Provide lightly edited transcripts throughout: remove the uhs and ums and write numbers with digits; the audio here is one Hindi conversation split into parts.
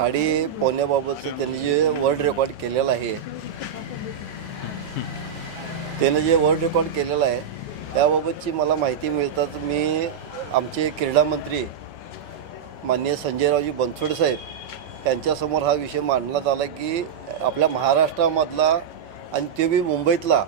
खाडी पोहण्याबाबतचं त्यांनी जे वर्ल्ड रेकॉर्ड केलेलं आहे, त्यानं जे वर्ल्ड रेकॉर्ड केलेलं आहे त्याबाबतची मला माहिती मिळतात मी आमचे क्रीडा मंत्री माननीय संजयरावजी बनसोडे साहेब यांच्यासमोर हा विषय मांडण्यात आला की आपल्या महाराष्ट्रामधला आणि ते बी मुंबईतला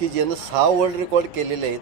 की ज्यानं 6 वर्ल्ड रेकॉर्ड केलेले आहेत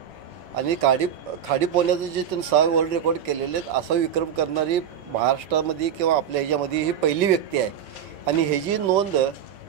आणि खाडी पोहण्याचं जे त्यांनी 6 वर्ल्ड रेकॉर्ड केलेले आहेत असा विक्रम करणारी महाराष्ट्रामध्ये किंवा आपल्या ह्याच्यामध्ये ही पहिली व्यक्ती आहे. आणि ह्याची नोंद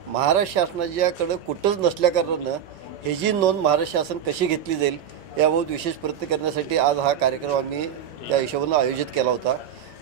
महाराष्ट्र शासनाच्याकडं कुठंच नसल्याकारणानं ह्याची नोंद महाराष्ट्र शासन कशी घेतली जाईल याबाबत विशेष प्रयत्न करण्यासाठी आज हा कार्यक्रम आम्ही त्या हिशोबानं आयोजित केला होता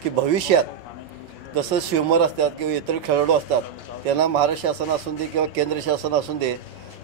की भविष्यात जसं स्विमर असतात किंवा इतर खेळाडू असतात त्यांना महाराष्ट्र शासन असून दे किंवा केंद्र शासन असून दे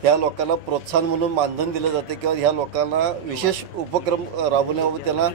ह्या लोकांना प्रोत्साहन म्हणून मानधन दिलं जाते किंवा ह्या लोकांना विशेष उपक्रम राबवण्याबाबत त्यांना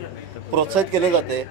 प्रोत्साहित केले जाते.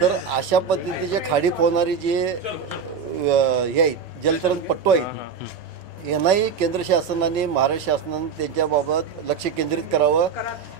तर अशा पद्धतीचे खाडी पोहणारी जे हे आहेत जलतरणपटू आहेत यांनाही केंद्र शासनाने महाराष्ट्र शासनाने त्यांच्याबाबत लक्ष केंद्रित करावं.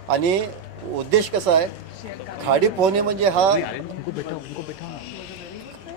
आणि उद्देश कसा आहे, खाडी पोहणे म्हणजे हा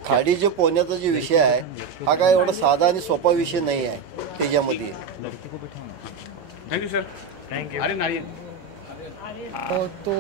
खाडी जे पोहण्याचा जे विषय आहे हा काय एवढा साधा आणि सोपा विषय नाही आहे. त्याच्यामध्ये thank you sir. Thank you. अरे नारियल तो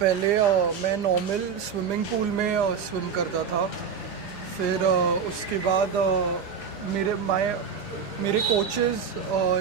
पहले मैं नॉर्मल स्विमिंग पूल में स्विम करता था. फिर उसके बाद मेरे कोचेस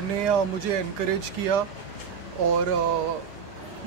ने मुझे एनकरेज किया और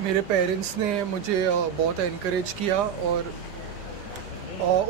मेरे पेरेंट्स ने मुझे बहुत एनकरेज किया और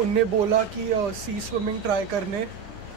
उनने बोला कि सी स्विमिंग ट्राई करने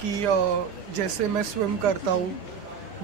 कि जैसे मैं स्विम करता हूँ,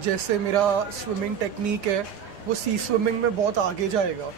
जैसे मेरा स्विमिंग टेक्निक है वो सी स्विमिंग में बहुत आगे जाएगा.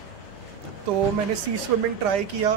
तो मैंने सी स्विमिंग ट्राई किया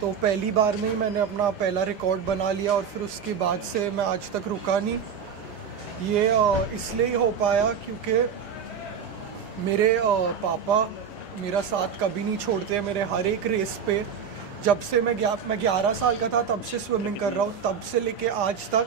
तो पहली बार में ही मैंने अपना पहला रिकॉर्ड बना लिया और फिर उसके बाद से मैं आज तक रुका नहीं. ये इसलिए ही हो पाया क्योंकि मेरे पापा मेरा साथ कभी नहीं छोड़ते. मेरे हर एक रेस पे जब से मैं 11 साल का था तब से स्विमिंग कर रहा हूँ, तब से लेके आज तक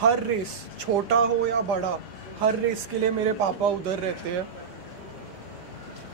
हर रेस छोटा हो या बड़ा हर रेस के लिए मेरे पापा उधर रहते हैं.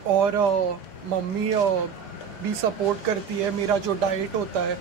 और मम्मी भी सपोर्ट करती है. मेरा जो डाइट होता है,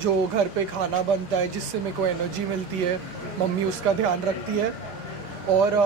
जो घर पे खाना बनता है जिससे मेरे को एनर्जी मिलती है, मम्मी उसका ध्यान रखती है. और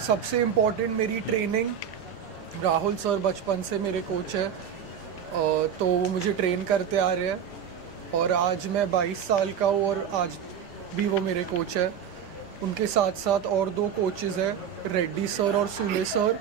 सबसे इम्पोर्टेंट मेरी ट्रेनिंग, राहुल सर बचपन से मेरे कोच है तो वो मुझे ट्रेन करते आ रहे हैं और आज मैं 22 साल का हूँ और आज भी वो मेरे कोच है. उनके साथ साथ और 2 कोचेज़ हैं, रेड्डी सर और सूले सर.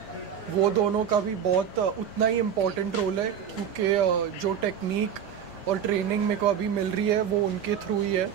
वो दोनों का भी बहुत उतना ही इम्पोर्टेंट रोल है क्योंकि जो टेक्निक और ट्रेनिंग मेरे को अभी मिल रही है वो उनके थ्रू ही है.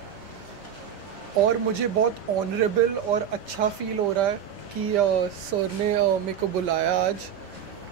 और मुझे बहुत ऑनरेबल और अच्छा फील हो रहा है कि सर ने मेरे को बुलाया आज.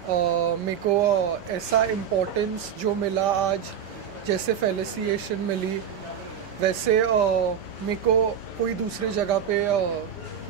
मेरे को ऐसा इम्पोर्टेंस जो मिला आज, जैसे फेलिसिएशन मिली वैसे मेरे को कोई दूसरी जगह पे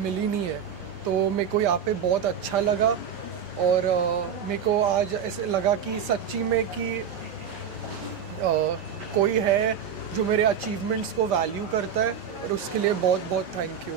मिली नहीं है. तो मेरे को यहाँ पे बहुत अच्छा लगा और मेरे को आज ऐसे लगा कि सच्ची में कि कोई है जो मेरे अचीवमेंट्स को वैल्यू करता है और उसके लिए बहुत बहुत थैंक यू.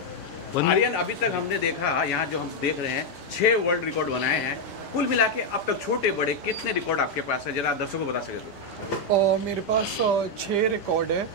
आर्यन, अभी तक हमने देखा यहाँ जो हम देख रहे हैं 6 वर्ल्ड रिकॉर्ड बनाए हैं. कुल मिला के अब तक छोटे बड़े कितने रिकॉर्ड आपके पास है, जरा दर्शकों को बता सके तो. मेरे पास 6 रिकॉर्ड है.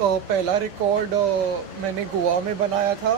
पहला रिकॉर्ड मैंने गोवा में बनाया था,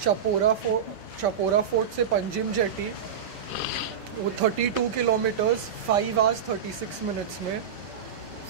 चपोरा फोर्ट से पंजिम जेटी, वो 32 किलोमीटर्स 5 आवर्स 36 मिनट्स में.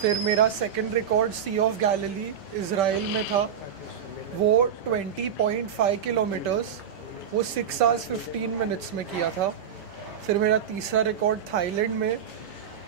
फिर मेरा second record sea of Galilee Israel में था, वो 20.5 किलोमीटर्स वो 6 आवर्स 15 मिनट्स में किया था. फिर मेरा तीसरा रिकॉर्ड थाईलैंड में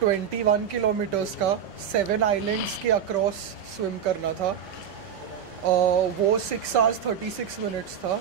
21 किलोमीटर्स का 7 आइलैंड्स के अक्रॉस स्विम करना था, वो 6 आवर्स 36 मिनट्स था.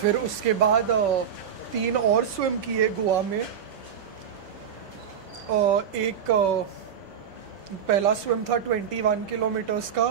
फिर उसके बाद 3 और स्विम किए गोवा में. एक पहला स्विम था 21 किलोमीटर्स का,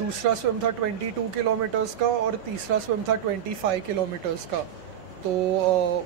दूसरा स्विम था 22 किलोमीटर्स का और तीसरा स्विम था 25 किलोमीटर्स का. तो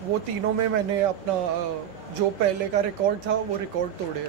वो तीनों में मैंने अपना जो पहले का रिकॉर्ड था वो रिकॉर्ड तोड़े.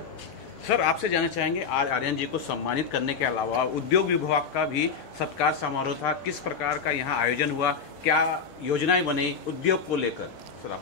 सर, आपसे जानना चाहेंगे आज आर्यन जी को सम्मानित करने के अलावा उद्योग विभाग का भी सत्कार समारोह था, किस प्रकार का यहाँ आयोजन हुआ, क्या योजनाएं बनी उद्योग को लेकर? सर आप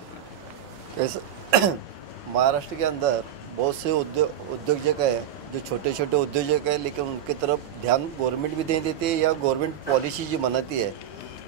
महाराष्ट्र के अंदर बहुत से उद्योजक हैं जो छोटे छोटे उद्योजक है, लेकिन उनके तरफ ध्यान गवर्नमेंट भी नहीं देती है, या गवर्नमेंट पॉलिसी जो बनाती है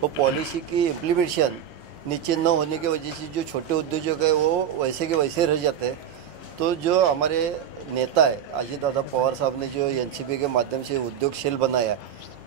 वो पॉलिसी की इम्प्लीमेंटेशन नीचे न होने की वजह से जो छोटे उद्योजक है वो वैसे के वैसे रह जाते हैं। तो जो हमारे नेता है अजीत दादा पवार साहब ने जो एनसीपी के माध्यम से उद्योगशील बनाया,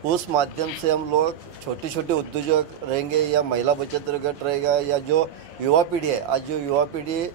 उस माध्यम से हम लोग छोटे छोटे उद्योजक रहेंगे या महिला बचत गट रहेगा, या जो युवा पीढ़ी है, आज जो युवा पीढ़ी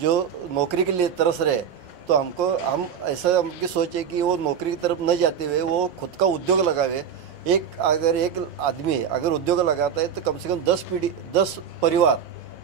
जो नौकरी के लिए तरस रहे, तो हम ऐसा हमकी सोच है कि वो नौकरी की तरफ न जाते हुए वो खुद का उद्योग लगावे। अगर एक आदमी अगर उद्योग लगाता है तो कम से कम 10 परिवार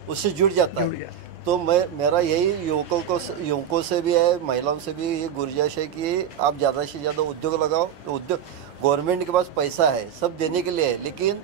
उससे जुड़ जाता है। तो मेरा यही युवकों से भी है, महिलाओं से भी ये गुजारिश है कि आप ज़्यादा से ज़्यादा उद्योग लगाओ। तो उद्योग, गवर्नमेंट के पास पैसा है, सब देने के लिए है, लेकिन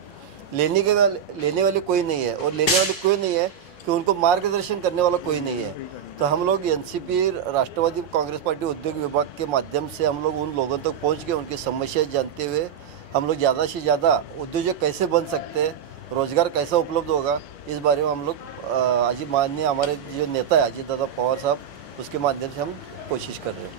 लेने वाले कोई नहीं है, और लेने वाले कोई नहीं है कि उनको मार्गदर्शन करने वाला कोई नहीं है। तो हम लोग एनसीपी राष्ट्रवादी कांग्रेस पार्टी उद्योग विभाग के माध्यम से हम लोग उन लोगों तक पहुंच के उनकी समस्याएं जानते हुए हम लोग ज़्यादा से ज़्यादा उद्योजक कैसे बन सकते हैं, रोजगार कैसा उपलब्ध होगा, इस बारे में हम लोग आज माननीय हमारे जो नेता है अजीत दादा पवार साहब, उसके माध्यम से हम कोशिश कर रहे हैं।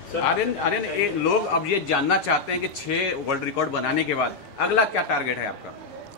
आर्यन, लोग अब ये जानना चाहते हैं कि 6 वर्ल्ड रिकॉर्ड बनाने के बाद अगला क्या टारगेट है आपका?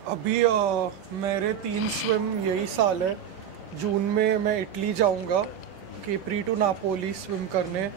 अभी मेरे 3 स्विम यही साल है। जून में मैं इटली जाऊंगा, केप्री टू नापोली स्विम करने।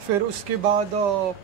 फिर उसके बाद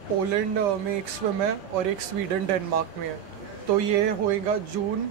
पोलैंड में एक स्विम है और एक स्वीडन डेनमार्क में है। तो ये होएगा जून,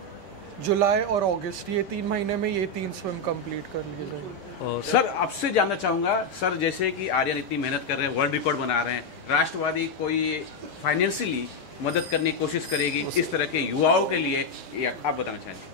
जुलाई और अगस्त, ये 3 महीने में ये 3 स्विम कंप्लीट कर लिए जाएंगे। सर, आपसे जानना चाहूँगा सर, जैसे कि आर्यन इतनी मेहनत कर रहे हैं, वर्ल्ड रिकॉर्ड बना रहे हैं, राष्ट्रवादी कोई फाइनेंशियली मदद करने की कोशिश करेगी इस तरह के युवाओं के लिए, ये आप बताना चाहेंगे?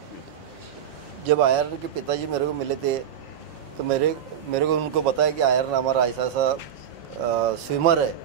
जब आयरन के पिताजी मेरे को मिले थे तो मेरे को उनको बताया कि आयरन हमारा ऐसा स्विमर है।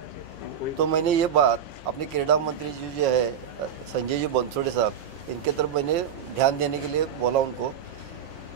तो मैंने ये बात अपने क्रीड़ा मंत्री जी जो है संजय जी बनसोड़े साहब, इनके तरफ मैंने ध्यान देने के लिए बोला उनको।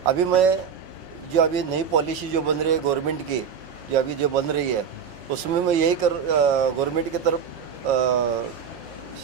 अभी अभी नई पॉलिसी जो बन रही है गवर्नमेंट की, जो बन रही है, उसमें मैं यही गवर्नमेंट की तरफ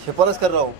सिफारिश कर रहा हूँ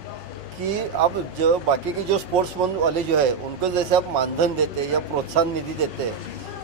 कि आप जो बाकी के जो स्पोर्ट्समैन वाले जो है उनको जैसे आप मानधन देते हैं या प्रोत्साहन निधि देते हैं,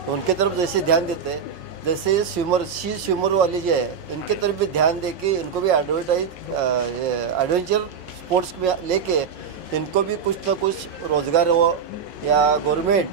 उनके तरफ जैसे ध्यान देते हैं, जैसे स्विमर वाले जो है इनके तरफ भी ध्यान दे के इनको भी एडवेंचर स्पोर्ट्स में लेके इनको भी कुछ ना कुछ रोजगार हो, या गवर्नमेंट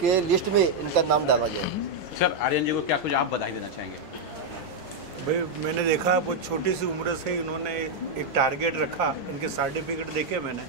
के लिस्ट में इनका नाम डाला जाए। सर, आर्यन जी को क्या कुछ आप बधाई देना चाहेंगे? भाई, मैंने देखा बहुत छोटी सी उम्र से इन्होंने एक टारगेट रखा, इनके सर्टिफिकेट देखे मैंने,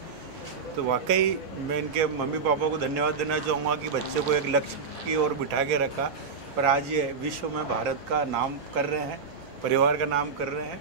तो वाकई मैं इनके मम्मी पापा को धन्यवाद देना चाहूँगा कि बच्चे को एक लक्ष्य की ओर बिठा के रखा, पर आज ये विश्व में भारत का नाम कर रहे हैं, परिवार का नाम कर रहे हैं,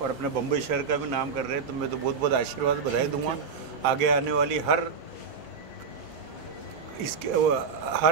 और अपने बम्बई शहर का भी नाम कर रहे हैं। तो मैं तो बहुत बहुत आशीर्वाद बधाई दूंगा। आगे आने वाली हर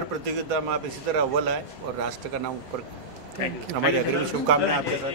प्रतियोगिता में आप इसी तरह अव्वल आए और राष्ट्र का नाम ऊपर। हमारी अग्रिम शुभकामनाएं आपके साथ।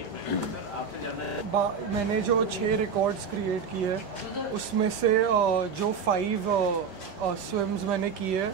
मैंने जो 6 रिकॉर्ड्स क्रिएट किए उसमें से जो 5 स्विम्स मैंने किए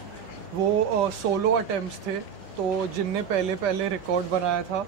वो सोलो अटेम्प्ट्स थे। तो जिनने पहले रिकॉर्ड बनाया था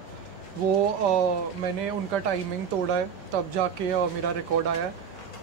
वो मैंने उनका टाइमिंग तोड़ा है, तब जाके मेरा रिकॉर्ड आया है।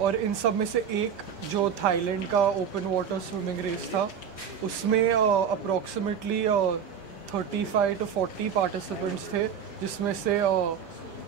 और इन सब में से एक जो थाईलैंड का ओपन वाटर स्विमिंग रेस था, उसमें अप्रॉक्सीमेटली 35 to 40 पार्टिसिपेंट्स थे, जिसमें से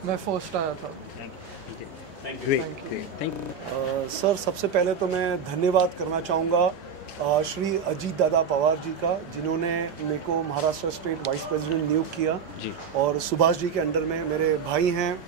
मैं फर्स्ट आया था। सर, सबसे पहले तो मैं धन्यवाद करना चाहूँगा श्री अजीत दादा पवार जी का, जिन्होंने मेरे को महाराष्ट्र स्टेट वाइस प्रेसिडेंट नियुक्त किया जी। और सुभाष जी के अंडर में मेरे भाई हैं,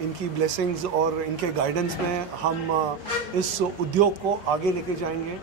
इनकी ब्लेसिंग्स और इनके गाइडेंस में हम इस उद्योग को आगे लेके जाएंगे,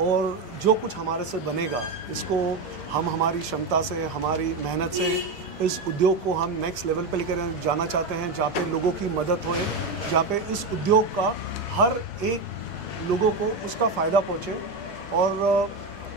और जो कुछ हमारे से बनेगा इसको हम हमारी क्षमता से, हमारी मेहनत से इस उद्योग को हम नेक्स्ट लेवल पे लेकर जाना चाहते हैं, जहाँ पे लोगों की मदद होए, जहाँ पे इस उद्योग का हर एक लोगों को उसका फ़ायदा पहुँचे। और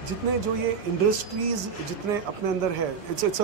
जितने जो ये इंडस्ट्रीज़ जितने अपने अंदर है, इट्स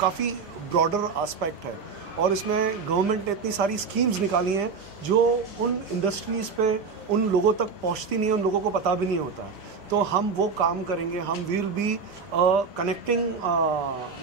काफ़ी ब्रॉडर एस्पेक्ट है, और इसमें गवर्नमेंट ने इतनी सारी स्कीम्स निकाली हैं जो उन इंडस्ट्रीज़ पे उन लोगों तक पहुंचती नहीं है, उन लोगों को पता भी नहीं होता। तो हम वो काम करेंगे, हम will be connecting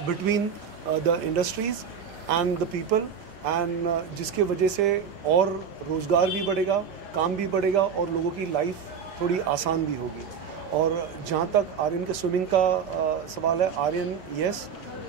between the industries and the people, and जिसके वजह से और रोज़गार भी बढ़ेगा, काम भी बढ़ेगा, और लोगों की लाइफ थोड़ी आसान भी होगी। और जहाँ तक आर्यन के स्विमिंग का सवाल है, आर्यन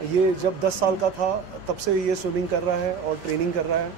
ये जब 10 साल का था तब से ये स्विमिंग कर रहा है और ट्रेनिंग कर रहा है।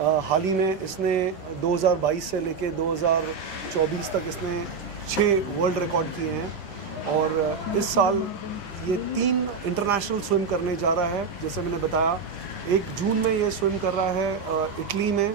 हाल ही में इसने 2022 से लेके 2024 तक इसने 6 वर्ल्ड रिकॉर्ड किए हैं और इस साल ये 3 इंटरनेशनल स्विम करने जा रहा है। जैसे मैंने बताया 1 जून में ये स्विम कर रहा है इटली में,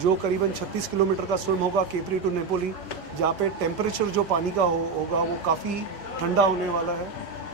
जो करीबन 36 किलोमीटर का स्विम होगा केपरी टू नेपोली, जहाँ पे टेम्परेचर जो पानी का होगा वो काफ़ी ठंडा होने वाला है।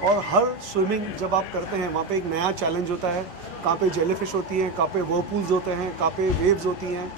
और हर स्विमिंग जब आप करते हैं वहाँ पे एक नया चैलेंज होता है, कहाँ पे जेलीफिश होती हैं, कहाँ पे वर्लपूल्स होते हैं, कहाँ पे वेव्स होती हैं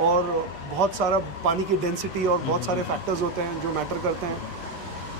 और बहुत सारा पानी की डेंसिटी और बहुत सारे फैक्टर्स होते हैं जो मैटर करते हैं।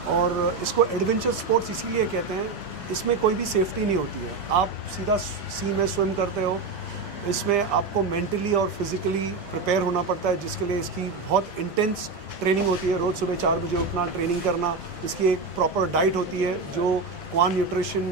और इसको एडवेंचर स्पोर्ट्स इसलिए कहते हैं, इसमें कोई भी सेफ्टी नहीं होती है। आप सीधा सी में स्विम करते हो, इसमें आपको मेंटली और फिज़िकली प्रिपेयर होना पड़ता है, जिसके लिए इसकी बहुत इंटेंस ट्रेनिंग होती है। रोज़ सुबह 4 बजे उठना, ट्रेनिंग करना, इसकी एक प्रॉपर डाइट होती है जो Qua nutrition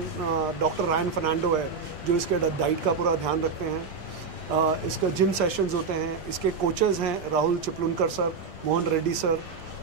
doctor Ryan Fernando है जो इसके डाइट का पूरा ध्यान रखते हैं। इसका जिम सेशंस होते हैं, इसके कोचेज़ हैं राहुल चिपलुनकर सर, मोहन रेड्डी सर,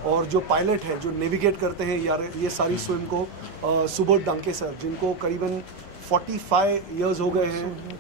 और जो पायलट है जो नेविगेट करते हैं यार ये सारी स्विम को सुबोध डांके सर, जिनको करीबन 45 इयर्स हो गए हैं।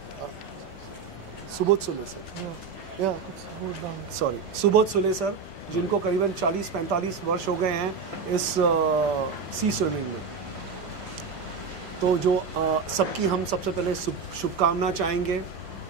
Subodh Sule sir, sorry Subodh Sule sir, जिनको करीबन 40-45 वर्ष हो गए हैं इस सी स्विमिंग में। तो जो सबकी हम सबसे पहले शुभकामना चाहेंगे।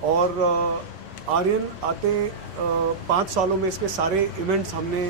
और आर्यन आते 5 सालों में इसके सारे इवेंट्स हमने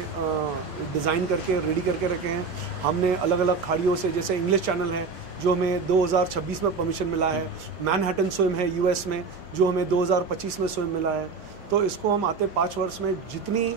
डिज़ाइन करके रेडी करके रखे हैं। हमने अलग अलग खाड़ियों से, जैसे इंग्लिश चैनल है जो हमें 2026 में परमिशन मिला है, मैनहट्टन स्विम है यूएस में जो हमें 2025 में स्विम मिला है। तो इसको हम आते 5 वर्ष में जितनी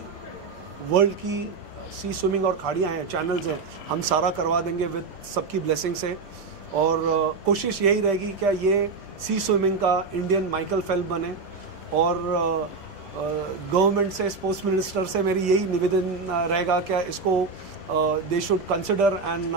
वर्ल्ड की सी स्विमिंग और खाड़ियाँ हैं, चैनल्स हैं, हम सारा करवा देंगे विद सबकी ब्लेसिंग से। और कोशिश यही रहेगी क्या ये सी स्विमिंग का इंडियन माइकल फेल्प्स बने। और गवर्नमेंट से, स्पोर्ट्स मिनिस्टर से मेरी यही निवेदन रहेगा क्या इसको दे शुड कंसिडर एंड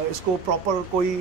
इसको प्रॉपर कोई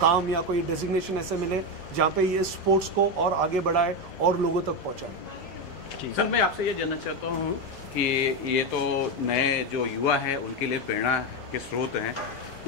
काम या कोई डेजिग्नेशन ऐसे मिले जहाँ पे ये स्पोर्ट्स को और आगे बढ़ाए और लोगों तक पहुँचाए। सर मैं आपसे ये जानना चाहता हूँ कि ये तो नए जो युवा हैं उनके लिए प्रेरणा के स्रोत हैं,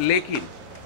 लेकिन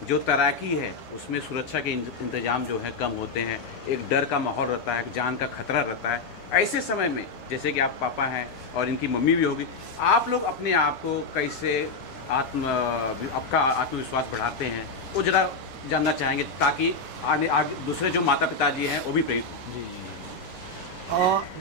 जो तैराकी है उसमें सुरक्षा के इंतजाम जो है कम होते हैं, एक डर का माहौल रहता है, जान का खतरा रहता है। ऐसे समय में जैसे कि आप पापा हैं और इनकी मम्मी भी होगी, आप लोग अपने आप को कैसे आपका आत्मविश्वास बढ़ाते हैं वो जरा जानना चाहेंगे, ताकि आगे दूसरे जो माता पिताजी हैं वो भी प्रेरित।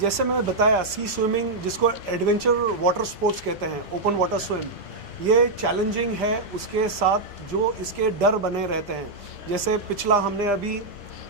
जैसे मैंने बताया सी स्विमिंग, जिसको एडवेंचर वाटर स्पोर्ट्स कहते हैं, ओपन वाटर स्विम, ये चैलेंजिंग है, उसके साथ जो इसके डर बने रहते हैं। जैसे पिछला हमने अभी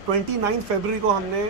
29 फरवरी को हमने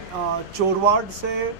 चोरवाड से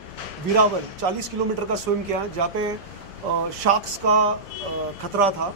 वीरावर 40 किलोमीटर का स्विम किया, जहाँ पे शार्क्स का खतरा था।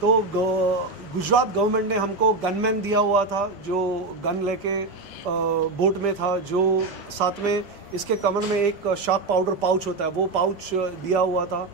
तो गुजरात गवर्नमेंट ने हमको गनमैन दिया हुआ था जो गन लेके बोट में था, जो साथ में इसके कमर में एक शार्क पाउडर पाउच होता है, वो पाउच दिया हुआ था।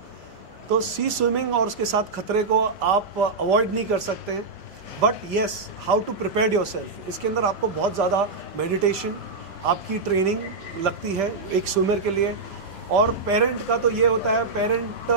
तो सी स्विमिंग और उसके साथ खतरे को आप अवॉइड नहीं कर सकते हैं, but yes how to prepare yourself, इसके अंदर आपको बहुत ज़्यादा मेडिटेशन, आपकी ट्रेनिंग लगती है एक स्विमर के लिए। और पेरेंट का तो ये होता है, पेरेंट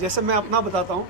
जैसे मैं अपना बताता हूँ,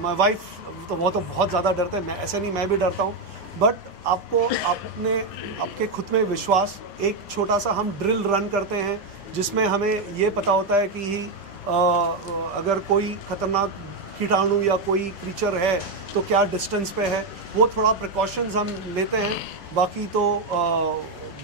माय वाइफ तो वो तो बहुत ज़्यादा डरते हैं, मैं ऐसे नहीं, मैं भी डरता हूँ, बट आपको आपके खुद में विश्वास, एक छोटा सा हम ड्रिल रन करते हैं जिसमें हमें ये पता होता है कि अगर कोई खतरनाक कीटाणु या कोई क्रीचर है तो क्या डिस्टेंस पे है, वो थोड़ा प्रिकॉशंस हम लेते हैं। बाकी तो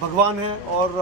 भगवान है और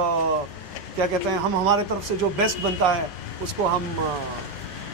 क्या कहते हैं, हम हमारे तरफ से जो बेस्ट बनता है उसको हम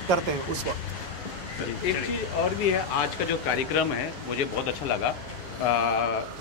करते हैं उस वक्त। एक चीज़ और भी है, आज का जो कार्यक्रम है मुझे बहुत अच्छा लगा।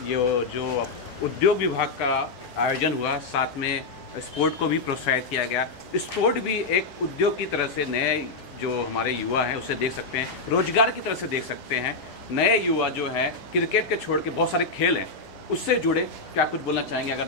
ये जो उद्योग विभाग का आयोजन हुआ, साथ में स्पोर्ट को भी प्रोत्साहित किया गया। स्पोर्ट भी एक उद्योग की तरह से नए जो हमारे युवा हैं उसे देख सकते हैं, रोजगार की तरह से देख सकते हैं। नए युवा जो हैं क्रिकेट के छोड़ के बहुत सारे खेल हैं उससे जुड़े, क्या कुछ बोलना चाहेंगे? अगर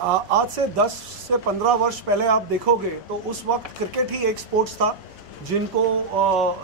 आज से 10 से 15 वर्ष पहले आप देखोगे तो उस वक्त क्रिकेट ही एक स्पोर्ट्स था जिनको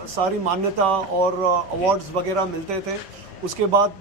सारी मान्यता और अवार्ड्स वगैरह मिलते थे। उसके बाद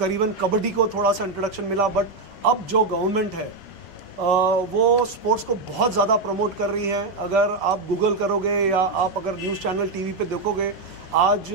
करीबन कबड्डी को थोड़ा सा इंट्रोडक्शन मिला, बट अब जो गवर्नमेंट है वो स्पोर्ट्स को बहुत ज़्यादा प्रमोट कर रही है। अगर आप गूगल करोगे या आप अगर न्यूज़ चैनल टीवी पे देखोगे, आज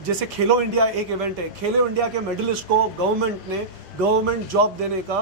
जैसे खेलो इंडिया एक इवेंट है, खेलो इंडिया के मेडलिस्ट को गवर्नमेंट ने गवर्नमेंट जॉब देने का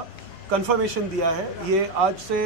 कंफर्मेशन दिया है। ये आज से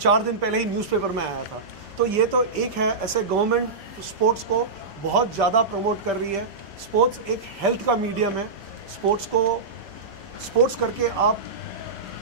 4 दिन पहले ही न्यूज़पेपर में आया था। तो ये तो एक है, ऐसे गवर्नमेंट स्पोर्ट्स को बहुत ज़्यादा प्रमोट कर रही है। स्पोर्ट्स एक हेल्थ का मीडियम है। स्पोर्ट्स करके आप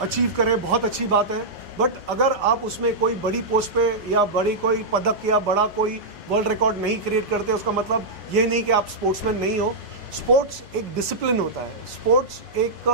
अचीव करें, बहुत अच्छी बात है, बट अगर आप उसमें कोई बड़ी पोस्ट पे या बड़ी कोई पदक या बड़ा कोई वर्ल्ड रिकॉर्ड नहीं क्रिएट करते, उसका मतलब ये नहीं कि आप स्पोर्ट्समैन नहीं हो। स्पोर्ट्स एक डिसिप्लिन होता है, स्पोर्ट्स एक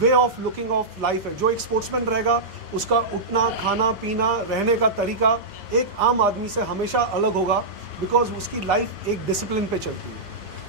way of looking of life है। जो एक स्पोर्ट्समैन रहेगा उसका उठना, खाना, पीना, रहने का तरीका एक आम आदमी से हमेशा अलग होगा, बिकॉज उसकी लाइफ एक डिसिप्लिन पे चलती है।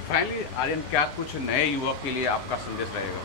फाइनली आर्यन, क्या कुछ नए युवक के लिए आपका संदेश रहेगा?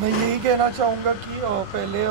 मैं यही कहना चाहूँगा कि पहले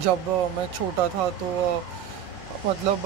जब मैं छोटा था तो मतलब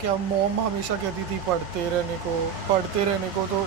क्या मॉम हमेशा कहती थी पढ़ते रहने को। तो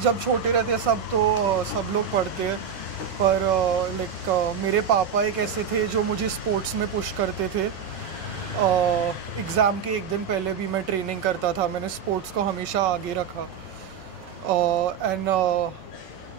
जब छोटे रहते सब लोग पढ़ते हैं, पर मेरे पापा एक ऐसे थे जो मुझे स्पोर्ट्स में पुश करते थे। एग्ज़ाम के एक दिन पहले भी मैं ट्रेनिंग करता था, मैंने स्पोर्ट्स को हमेशा आगे रखा। एंड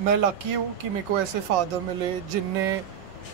मैं लकी हूँ कि मेरे को ऐसे फादर मिले जिनने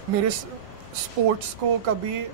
मेरे स्पोर्ट्स को कभी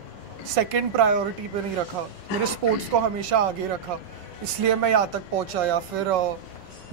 सेकंड प्रायोरिटी पे नहीं रखा, मेरे स्पोर्ट्स को हमेशा आगे रखा, इसलिए मैं यहाँ तक पहुँचा। या फिर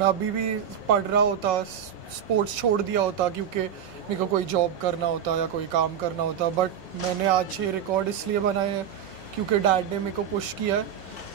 मैं अभी भी पढ़ रहा होता, स्पोर्ट्स छोड़ दिया होता क्योंकि मेरे को कोई जॉब करना होता या कोई काम करना होता। बट मैंने आज ये रिकॉर्ड इसलिए बनाए हैं क्योंकि डैड ने मेरे को पुश किया है।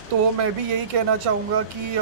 तो मैं भी यही कहना चाहूँगा कि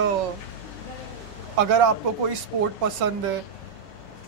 अगर आपको कोई स्पोर्ट पसंद है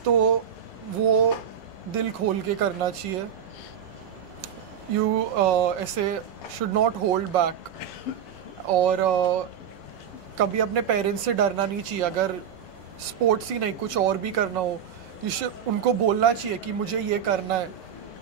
तो वो दिल खोल के करना चाहिए। यू ऐसे शुड नॉट होल्ड बैक, और कभी अपने पेरेंट्स से डरना नहीं चाहिए। अगर स्पोर्ट्स ही नहीं कुछ और भी करना हो, उनको बोलना चाहिए कि मुझे ये करना है,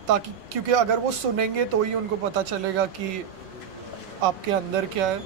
ताकि क्योंकि अगर वो सुनेंगे तो ही उनको पता चलेगा कि आपके अंदर क्या है।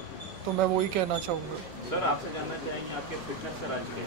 तो मैं वही कहना चाहूँगा। सर, आपसे जानना चाहेंगे आपके फिटनेस का राज के।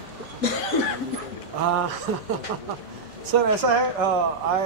सर ऐसा है,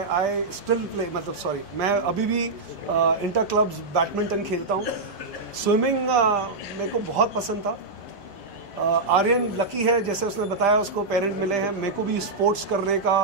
आई स्टिल प्ले, मतलब सॉरी, मैं अभी भी इंटर क्लब्स बैडमिंटन खेलता हूँ। स्विमिंग मेरे को बहुत पसंद था। आर्यन लकी है, जैसे उसने बताया उसको पेरेंट मिले हैं। मेरे को भी स्पोर्ट्स करने का,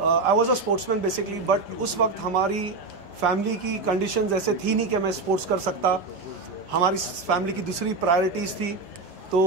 I was a sportsman basically, but उस वक्त हमारी फैमिली की कंडीशंस ऐसे थी नहीं कि मैं स्पोर्ट्स कर सकता। हमारी फैमिली की दूसरी प्रायोरिटीज़ थी। तो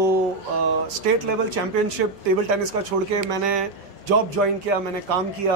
state level championship table tennis का छोड़ के मैंने जॉब ज्वाइन किया, मैंने काम किया,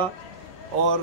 और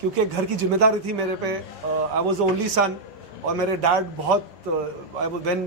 क्योंकि घर की जिम्मेदारी थी मेरे पे, I was the only son, और मेरे डैड बहुत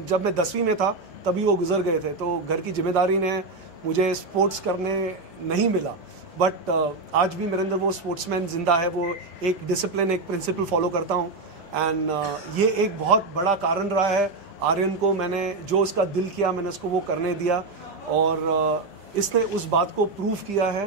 जब मैं 10वीं में था तभी वो गुजर गए थे। तो घर की जिम्मेदारी ने मुझे स्पोर्ट्स करने नहीं मिला। बट आज भी मेरे अंदर वो स्पोर्ट्समैन जिंदा है, वो एक डिसिप्लिन, एक प्रिंसिपल फॉलो करता हूँ। एंड ये एक बहुत बड़ा कारण रहा है आर्यन को। मैंने जो उसका दिल किया मैंने उसको वो करने दिया, और इसने उस बात को प्रूव किया है।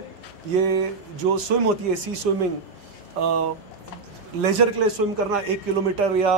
ये जो स्विम होती है, सी स्विमिंग, लेजर के लिए स्विम करना 1 किलोमीटर या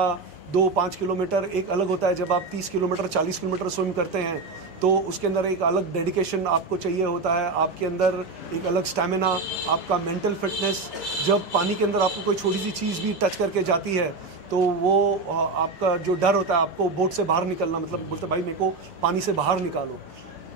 2-5 किलोमीटर एक अलग होता है। जब आप 30 किलोमीटर 40 किलोमीटर स्विम करते हैं तो उसके अंदर एक अलग डेडिकेशन आपको चाहिए होता है, आपके अंदर एक अलग स्टैमिना, आपका मेंटल फिटनेस। जब पानी के अंदर आपको कोई छोटी सी चीज़ भी टच करके जाती है तो वो आपका जो डर होता है आपको बोट से बाहर निकलना, मतलब बोलते भाई मेरे को पानी से बाहर निकालो।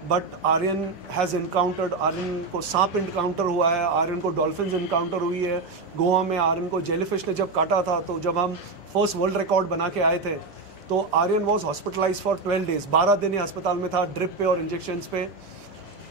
But Aryan has encountered, Aryan को सांप इनकाउंटर हुआ है, आर्यन को डॉल्फिन्स इनकाउंटर हुई है। गोवा में आर्यन को जेलीफिश ने जब काटा था, तो जब हम फर्स्ट वर्ल्ड रिकॉर्ड बना के आए थे तो Aryan was hospitalise for 12 days, 12 दिन ही अस्पताल में था, ड्रिप पे और इंजेक्शन्स पे।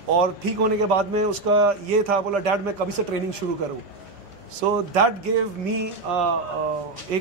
और ठीक होने के बाद में उसका ये था, बोला डैड मैं कभी से ट्रेनिंग शुरू करूँ। सो दैट गेव मी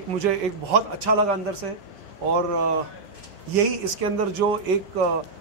मुझे एक बहुत अच्छा लगा अंदर से। और यही इसके अंदर जो एक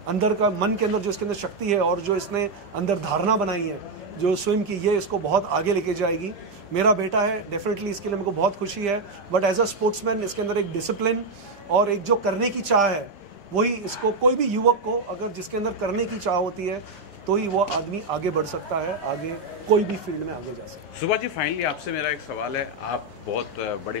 अंदर का मन के अंदर जो इसके अंदर शक्ति है और जो इसने अंदर धारणा बनाई है जो स्विम की, ये इसको बहुत आगे लेके जाएगी। मेरा बेटा है, डेफिनेटली इसके लिए मेरे को बहुत खुशी है। बट एज अ स्पोर्ट्समैन इसके अंदर एक डिसिप्लिन और एक जो करने की चाह है, वही इसको, कोई भी युवक को अगर जिसके अंदर करने की चाह होती है तो ही वो आदमी आगे बढ़ सकता है, आगे कोई भी फील्ड में आगे जा सकता है। सुभाष जी, फाइनली आपसे मेरा एक सवाल है। आप बहुत बड़े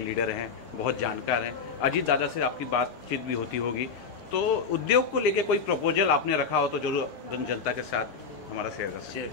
लीडर हैं, बहुत जानकार हैं, अजीत दादा से आपकी बातचीत भी होती होगी, तो उद्योग को लेके कोई प्रपोजल आपने रखा हो तो जरूर जनता के साथ हमारा शेयर कर सकते हैं।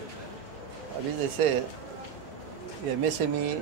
अभी जैसे MSME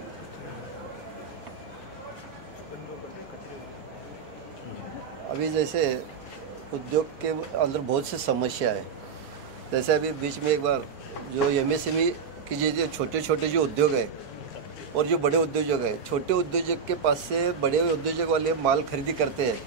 अभी जैसे उद्योग के अंदर बहुत सी समस्या है। जैसे अभी बीच में एक बार जो MSME की जो छोटे छोटे जो उद्योग है और जो बड़े उद्योजक है, छोटे उद्योजक के पास से बड़े उद्योजक वाले माल खरीदी करते हैं,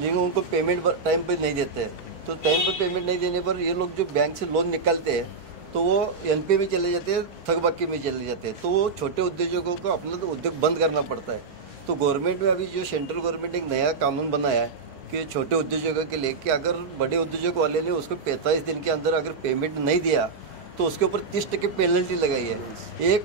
लेकिन उनको पेमेंट टाइम पे नहीं देते हैं। तो टाइम पे पेमेंट नहीं देने पर ये लोग जो बैंक से लोन निकालते हैं तो वो NPA में चले जाते हैं, थकबाकी में चले जाते हैं। तो वो छोटे उद्योजकों को अपना तो उद्योग बंद करना पड़ता है। तो गवर्नमेंट में अभी जो सेंट्रल गवर्नमेंट एक नया कानून बनाया है कि छोटे उद्योजकों के लिए कि अगर बड़े उद्योजक वाले ने उसको 45 दिन के अंदर अगर पेमेंट नहीं दिया तो उसके ऊपर 30% पेनल्टी लगाई है। एक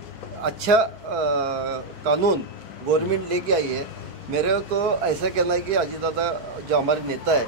अच्छा कानून गवर्नमेंट लेके आई है। मेरे को ऐसा कहना है कि अजीत दादा जो हमारे नेता है,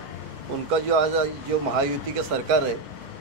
उनका जो आज जो महायुति का सरकार है,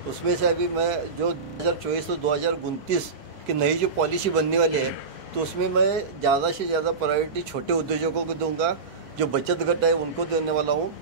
उसमें से अभी मैं जो 2024 से 2029 की नई जो पॉलिसी बनने वाली है, तो उसमें मैं ज़्यादा से ज़्यादा प्रायोरिटी छोटे उद्योजकों को दूंगा, जो बचत घट है उनको देने वाला हूँ।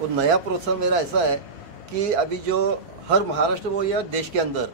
और नया प्रोत्साहन मेरा ऐसा है कि अभी जो हर महाराष्ट्र हो या देश के अंदर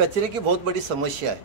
कचरे की बहुत बड़ी समस्या है।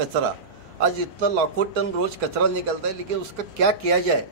कचरा आज इतना लाखों टन रोज कचरा निकलता है, लेकिन उसका क्या किया जाए,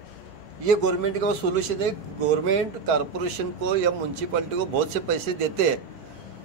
ये गवर्नमेंट का सोल्यूशन है। गवर्नमेंट कॉरपोरेशन को या म्यूनसिपालिटी को बहुत से पैसे देते हैं,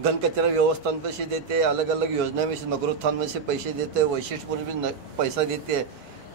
घन कचरा व्यवस्थान पैसे देते हैं, अलग अलग योजना में से नगरोत्थान में से पैसे देते हैं, वैशिष्टपुर में पैसा देते हैं,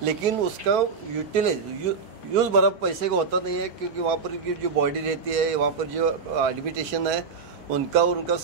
लेकिन उसका यूज़ बराबर पैसे का होता नहीं है, क्योंकि वहाँ पर की जो बॉडी रहती है, वहाँ पर जो एडमिनिस्ट्रेशन है उनका और उनका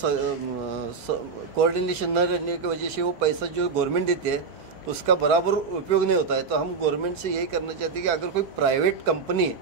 कोऑर्डिनेशन न रहने की वजह से वो पैसा जो गवर्नमेंट देती है उसका बराबर उपयोग नहीं होता है। तो हम गवर्नमेंट से यही करना चाहते हैं कि अगर कोई प्राइवेट कंपनी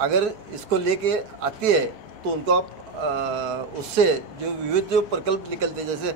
अगर इसको लेके आती है तो उनको आप उससे जो विविध जो प्रकल्प निकलते हैं, जैसे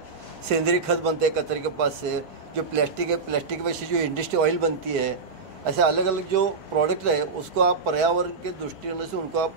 सेंद्रीय खत बनते हैं कचरे के पास से, जो प्लास्टिक है प्लास्टिक में से जो इंडस्ट्री ऑयल बनती है, ऐसे अलग अलग जो प्रोडक्ट है उसको आप पर्यावरण के दृष्टिकोण से उनको आप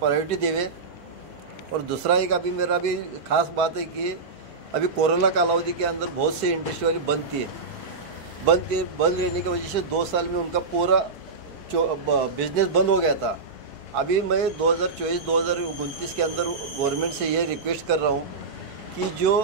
प्रायोरिटी देवे। और दूसरा एक अभी मेरा भी खास बात है कि अभी कोरोना कालावधि के अंदर बहुत से इंडस्ट्री वाली बंद थी। बंद रहने की वजह से 2 साल में उनका पूरा बिजनेस बंद हो गया था। अभी मैं 2024-2029 के अंदर गवर्नमेंट से ये रिक्वेस्ट कर रहा हूँ कि जो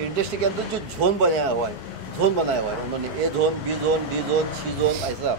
इंडस्ट्री के अंदर जो जोन बनाया हुआ है उन्होंने, A zone, B zone, D zone, C zone, ऐसा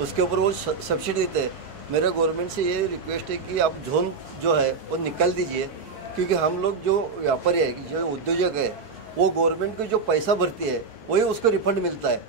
उसके ऊपर वो सब्सिडी देते हैं। मेरा गवर्नमेंट से ये रिक्वेस्ट है कि आप जोन जो है वो निकाल दीजिए, क्योंकि हम लोग जो व्यापारी है, जो उद्योजक है, वो गवर्नमेंट को जो पैसा भरती है वही उसको रिफंड मिलता है।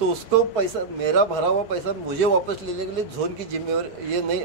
तो उसको पैसा, मेरा भरा हुआ पैसा मुझे वापस लेने के लिए जोन की जिम्मेवारी ये नहीं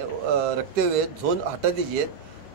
रखते हुए जोन हटा दीजिए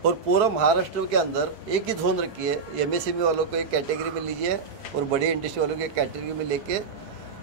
और पूरा महाराष्ट्र के अंदर एक ही जोन रखिए। MSME वालों को एक कैटेगरी में लीजिए और बड़े इंडस्ट्री वालों को एक कैटेगरी में लेके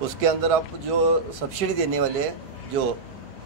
उसके अंदर आप जो सब्सिडी देने वाले हैं जो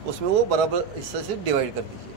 उसमें वो बराबर हिस्से से डिवाइड कर दीजिए।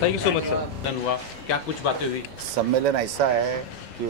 Thank you so much sir. धन हुआ, क्या कुछ बातें हुई? सम्मेलन ऐसा है कि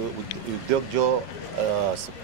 उद्योग जो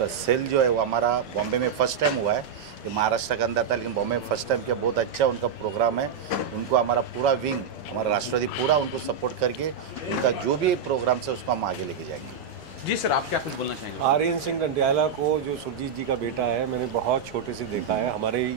सेल जो है वो हमारा बॉम्बे में फर्स्ट टाइम हुआ है। ये महाराष्ट्र के अंदर था लेकिन बॉम्बे में फर्स्ट टाइम किया। बहुत अच्छा उनका प्रोग्राम है। उनको हमारा पूरा विंग, हमारा राष्ट्रवादी पूरा उनको सपोर्ट करके उनका जो भी प्रोग्राम है उसको हम आगे लेके जाएंगे। जी सर, आप क्या कुछ बोलना चाहेंगे? आर्यन सिंह डंडियाला को, जो सुरजीत जी का बेटा है, मैंने बहुत छोटे से देखा है, हमारे ही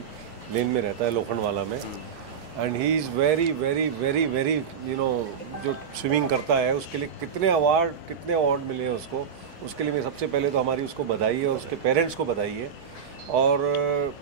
लेन में रहता है लोखंडवाला में, and he is very very very very जो स्विमिंग करता है उसके लिए कितने अवार्ड मिले हैं उसको। उसके लिए मैं सबसे पहले तो हमारी उसको बधाई है और उसके पेरेंट्स को बधाई है। और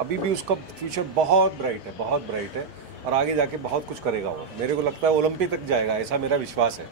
अभी भी उसका फ्यूचर बहुत ब्राइट है और आगे जाके बहुत कुछ करेगा वो। मेरे को लगता है ओलंपिक तक जाएगा, ऐसा मेरा विश्वास है।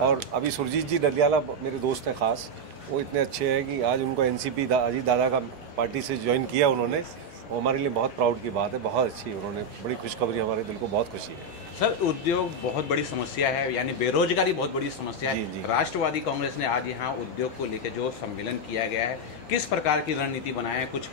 और अभी सुरजीत जी डंडियाला मेरे दोस्त हैं खास, वो इतने अच्छे हैं कि आज उनको NCP अजीत दादा का पार्टी से ज्वाइन किया उन्होंने, वो हमारे लिए बहुत प्राउड की बात है। बहुत अच्छी है, उन्होंने बड़ी खुशखबरी, हमारे दिल को बहुत खुशी है। सर, उद्योग बहुत बड़ी समस्या है, यानी बेरोजगारी बहुत बड़ी समस्या है। जी। राष्ट्रवादी कांग्रेस ने आज यहाँ उद्योग को लेकर जो सम्मेलन किया गया है, किस प्रकार की रणनीति बनाए हैं कुछ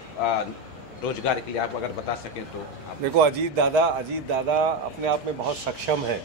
रोजगार के लिए, आप अगर बता सकें तो। देखो, अजीत दादा अपने आप में बहुत सक्षम है।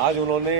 आज उन्होंने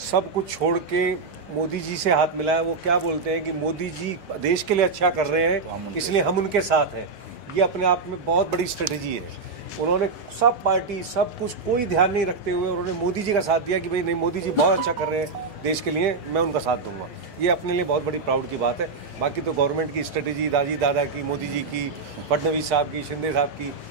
सब कुछ छोड़ के मोदी जी से हाथ मिलाया। वो क्या बोलते हैं कि मोदी जी देश के लिए अच्छा कर रहे हैं, इसलिए हम उनके साथ हैं। ये अपने आप में बहुत बड़ी स्ट्रेटजी है। उन्होंने सब पार्टी सब कुछ कोई ध्यान नहीं रखते हुए उन्होंने मोदी जी का साथ दिया कि भाई नहीं, मोदी जी बहुत अच्छा कर रहे हैं देश के लिए, मैं उनका साथ दूंगा। ये अपने लिए बहुत बड़ी प्राउड की बात है। बाकी तो गवर्नमेंट की स्ट्रेटजी, अजीत दादा की, मोदी जी की, फडणवीस साहब की, शिंदे साहब की,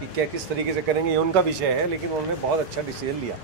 कि क्या किस तरीके से करेंगे ये उनका विषय है, लेकिन उन्होंने बहुत अच्छा डिसीजन लिया।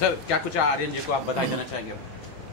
सर, क्या कुछ आर्यन जी को आप बधाई देना चाहेंगे?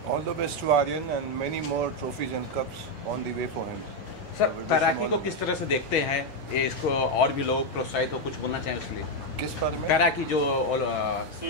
All the best to Aryan and many more trophies and cups on the way for him. Sir, तैराकी को किस तरह से देखते हैं? ये इसको और भी लोग प्रोत्साहित हो, कुछ बोलना चाहें उसके लिए? किस बारे में? तैराकी जो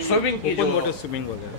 स्विमिंग की, ओपन वाटर स्विमिंग वगैरह।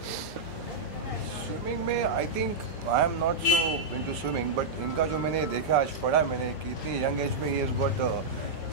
स्विमिंग में I think I am not so into swimming, but इनका जो मैंने देखा आज पढ़ा मैंने कि इतनी यंग एज में he has got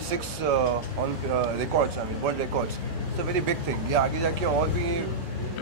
6 on records, I mean world records. It's a very big thing. ये आगे जाके और भी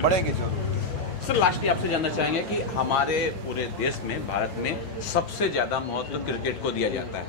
बढ़ेंगे जरूर। सर लास्टली आपसे जानना चाहेंगे कि हमारे पूरे देश में, भारत में सबसे ज़्यादा महत्व क्रिकेट को दिया जाता है।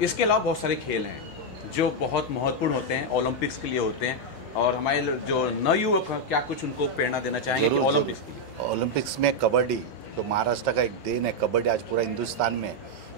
इसके अलावा बहुत सारे खेल हैं जो बहुत महत्वपूर्ण होते हैं, ओलंपिक्स के लिए होते हैं, और हमारे जो नवयुवक क्या कुछ उनको प्रेरणा देना चाहेंगे कि ओलंपिक्स के लिए? ओलंपिक्स में कबड्डी तो महाराष्ट्र का एक देन है। कबड्डी आज पूरा हिंदुस्तान में,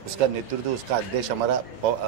उसका नेतृत्व, उसका अध्यक्ष हमारा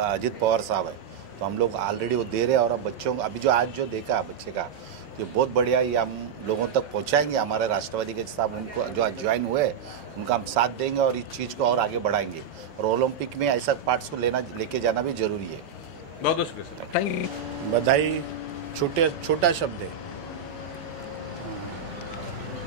अजित पवार साहब है। तो हम लोग ऑलरेडी वो दे रहे हैं, और अब बच्चों अभी जो आज जो देखा बच्चे का तो बहुत बढ़िया, ये हम लोगों तक पहुंचाएंगे। हमारे राष्ट्रवादी के साथ उनको जो आज ज्वाइन हुए उनका हम साथ देंगे और इस चीज़ को और आगे बढ़ाएंगे, और ओलंपिक में ऐसा पार्ट्स को लेके जाना भी जरूरी है। बहुत बहुत शुक्रिया सर, थैंक यू। बधाई छोटा शब्द है।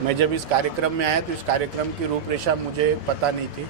मैं जब इस कार्यक्रम में आया तो इस कार्यक्रम की रूपरेखा मुझे पता नहीं थी।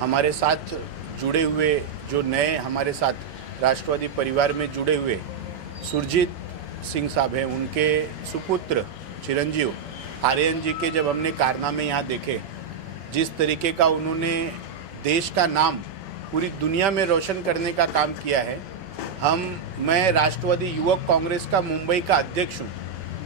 हमारे साथ जुड़े हुए जो नए हमारे साथ राष्ट्रवादी परिवार में जुड़े हुए सुरजीत सिंह साहब हैं, उनके सुपुत्र चिरंजीव आर्यन जी के जब हमने कारनामे यहाँ देखे, जिस तरीके का उन्होंने देश का नाम पूरी दुनिया में रोशन करने का काम किया है। मैं राष्ट्रवादी युवक कांग्रेस का मुंबई का अध्यक्ष हूँ।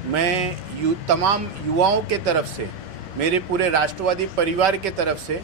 मैं तमाम युवाओं के तरफ से, मेरे पूरे राष्ट्रवादी परिवार के तरफ से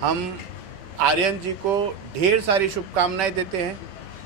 हम आर्यन जी को ढेर सारी शुभकामनाएं देते हैं।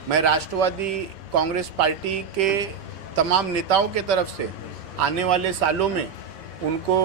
मैं राष्ट्रवादी कांग्रेस पार्टी के तमाम नेताओं के तरफ से आने वाले सालों में उनको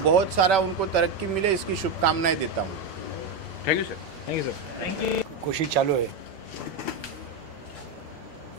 बहुत सारा उनको तरक्की मिले, इसकी शुभकामनाएं देता हूँ। Thank you sir. Thank you sir. कोशिश चालू है,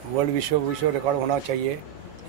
वर्ल्ड विश्व रिकॉर्ड होना चाहिए।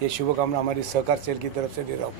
ये शुभकामना हमारी सहकार सेल की तरफ से दे रहा हूँ,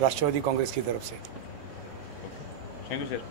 राष्ट्रवादी कांग्रेस की तरफ से। Thank you sir.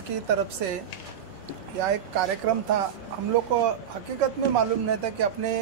की तरफ से यह एक कार्यक्रम था। हम लोग को हकीकत में मालूम नहीं था कि अपने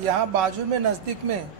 यहाँ बाजू में नज़दीक में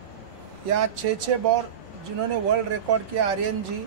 यहाँ 6 बार जिन्होंने वर्ल्ड रिकॉर्ड किया आर्यन जी।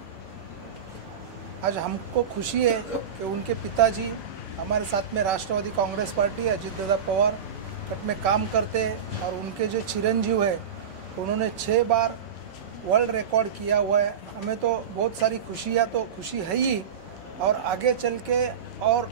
आज हमको खुशी है कि उनके पिताजी हमारे साथ में राष्ट्रवादी कांग्रेस पार्टी अजित दादा पवार में काम करते हैं, और उनके जो चिरंजीव है उन्होंने 6 बार वर्ल्ड रिकॉर्ड किया हुआ है। हमें तो बहुत सारी खुशी है ही, और आगे चल के और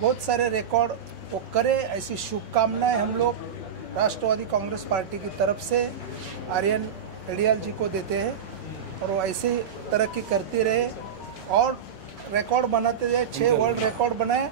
बहुत सारे रिकॉर्ड वो करे, ऐसी शुभकामनाएं हम लोग राष्ट्रवादी कांग्रेस पार्टी की तरफ से आर्यन एडियाल जी को देते हैं, और वो ऐसे ही तरक्की करते रहे और रिकॉर्ड बनाते जाए। 6 वर्ल्ड रिकॉर्ड बनाए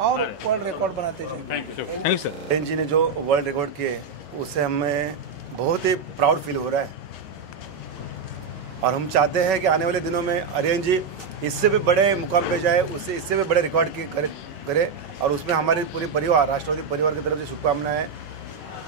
और वर्ल्ड रिकॉर्ड बनाते जाए। Thank you sir. Aryan ji ने जो वर्ल्ड रिकॉर्ड किए उससे हमें बहुत ही प्राउड फील हो रहा है, और हम चाहते हैं कि आने वाले दिनों में आर्यन जी इससे भी बड़े मुकाम पे जाए, इससे भी बड़े रिकॉर्ड की करे, और उसमें हमारे पूरे परिवार, राष्ट्रवादी परिवार की तरफ से शुभकामनाएं।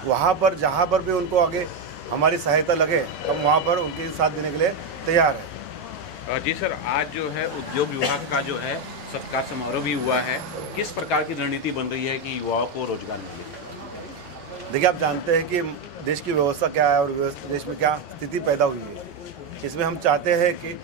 वहाँ पर जहाँ पर भी उनको आगे हमारी सहायता लगे हम वहाँ पर उनके साथ देने के लिए तैयार हैं। जी सर, आज जो है उद्योग विभाग का जो है सत्कार समारोह भी हुआ है। किस प्रकार की रणनीति बन रही है कि युवाओं को रोजगार मिले? देखिए, आप जानते हैं कि देश की व्यवस्था क्या है और देश में क्या स्थिति पैदा हुई है। इसमें हम चाहते हैं कि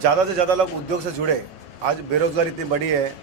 ज़्यादा से ज़्यादा लोग उद्योग से जुड़े। आज बेरोजगारी इतनी बड़ी है,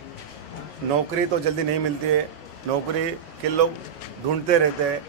नौकरी तो जल्दी नहीं मिलती है, नौकरी के लोग ढूंढते रहते हैं,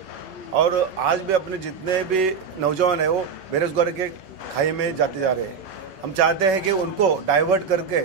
और आज भी अपने जितने भी नौजवान हैं वो बेरोजगारी के खाई में जाते जा रहे हैं। हम चाहते हैं कि उनको डाइवर्ट करके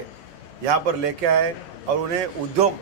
यहाँ पर लेके आए, और उन्हें उद्योग,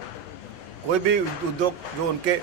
कोई भी उद्योग जो उनके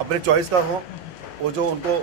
अपने चॉइस का हो, वो जो उनको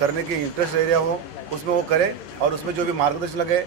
करने की इंटरेस्ट एरिया हो उसमें वो करे, और उसमें जो भी मार्गदर्शन लगे,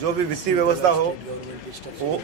जो भी वित्तीय व्यवस्था हो,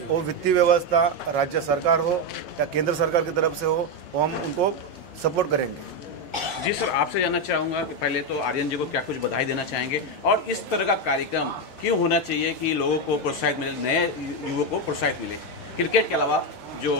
वो वित्तीय व्यवस्था राज्य सरकार हो या केंद्र सरकार की तरफ से हो, वो हम उनको सपोर्ट करेंगे। जी सर, आपसे जानना चाहूँगा कि पहले तो आर्यन जी को क्या कुछ बधाई देना चाहेंगे, और इस तरह का कार्यक्रम क्यों होना चाहिए कि लोगों को प्रोत्साहित मिले, नए युवकों को प्रोत्साहित मिले? क्रिकेट के अलावा जो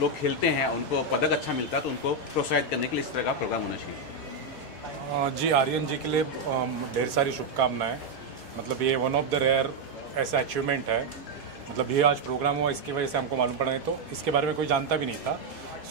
लोग खेलते हैं उनको पदक अच्छा मिलता है, तो उनको प्रोत्साहित करने के लिए इस तरह का प्रोग्राम होना चाहिए। जी, आर्यन जी के लिए ढेर सारी शुभकामनाएं। मतलब ये वन ऑफ द रेयर ऐसा अचीवमेंट है। मतलब ये आज प्रोग्राम हुआ, इसकी वजह से हमको मालूम पड़ा, नहीं तो इसके बारे में कोई जानता भी नहीं था।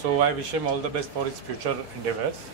So I wish him all the best for his future endeavours.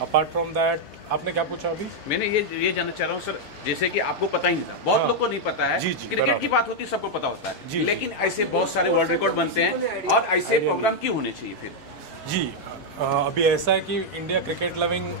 Apart from that, आपने क्या पूछा अभी? मैंने ये जानना चाह रहा हूँ सर, जैसे कि आपको पता ही नहीं था, बहुत लोग को नहीं पता है। जी, क्रिकेट की बात होती है, सबको पता होता है, जी, लेकिन ऐसे बहुत सारे वर्ल्ड रिकॉर्ड बनते हैं, और ऐसे प्रोग्राम क्यों होने चाहिए फिर? जी, अभी ऐसा है कि इंडिया क्रिकेट लविंग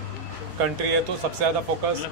कंट्री है, तो सबसे ज़्यादा फोकस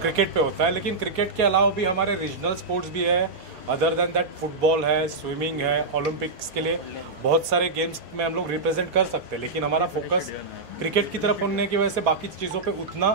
क्रिकेट पे होता है, लेकिन क्रिकेट के अलावा भी हमारे रीजनल स्पोर्ट्स भी है, अदर देन दैट फुटबॉल है, स्विमिंग है, ओलंपिक्स के लिए बहुत सारे गेम्स में हम लोग रिप्रेजेंट कर सकते हैं, लेकिन हमारा फोकस क्रिकेट की तरफ होने की वजह से बाकी चीज़ों पे उतना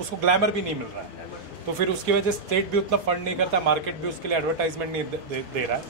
उसको ग्लैमर भी नहीं मिल रहा है। तो फिर उसकी वजह से स्टेट भी उतना फंड नहीं करता, मार्केट भी उसके लिए एडवर्टाइजमेंट नहीं दे रहा है।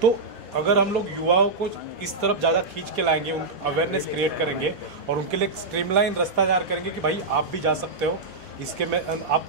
तो अगर हम लोग युवाओं को इस तरफ ज़्यादा खींच के लाएंगे, उन अवेयरनेस क्रिएट करेंगे और उनके लिए स्ट्रीमलाइन रास्ता तैयार करेंगे कि भाई आप भी जा सकते हो, इसके में आप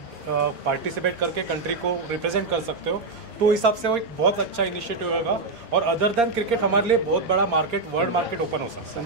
पार्टिसिपेट करके कंट्री को रिप्रेजेंट कर सकते हो, तो हिसाब से वो एक बहुत अच्छा इनिशिएटिव होगा। और अदर देन क्रिकेट हमारे लिए बहुत बड़ा मार्केट, वर्ल्ड मार्केट ओपन हो सकता है।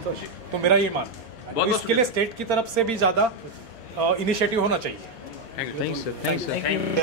तो मेरा ये मानना है, इसके लिए स्टेट की तरफ से भी ज़्यादा इनिशिएटिव होना चाहिए।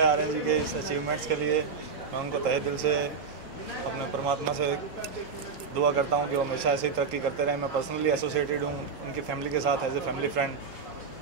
आर्यन जी के इस अचीवमेंट्स के लिए मैं उनको तहे दिल से अपने परमात्मा से दुआ करता हूँ कि वो हमेशा ऐसे ही तरक्की करते रहें। मैं पर्सनली एसोसिएटेड हूँ उनकी फैमिली के साथ एज ए फैमिली फ्रेंड,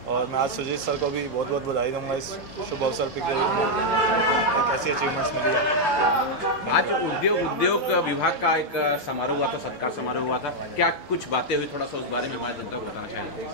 और मैं आज सुजीत सर को भी बहुत बहुत बधाई दूंगा इस शुभ अवसर पर एक ऐसी अचीवमेंट्स मिली है। आज उद्योग विभाग का एक समारोह हुआ था, सत्कार समारोह हुआ था, क्या कुछ बातें हुई, थोड़ा सा उस बारे में हमारे जनता को बताना चाहेंगे?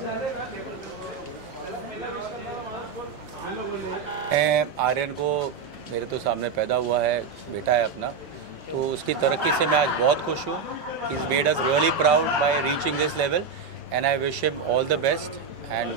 आर्यन को मेरे तो सामने पैदा हुआ है, बेटा है अपना, तो उसकी तरक्की से मैं आज बहुत खुश हूँ। He is made us really proud by reaching this level and I wish him all the best and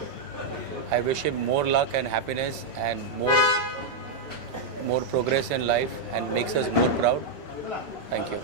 I wish him more luck and happiness and more progress in life and makes us more proud. Thank you.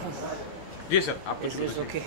जी सर, आप ओके,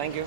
थैंक यू।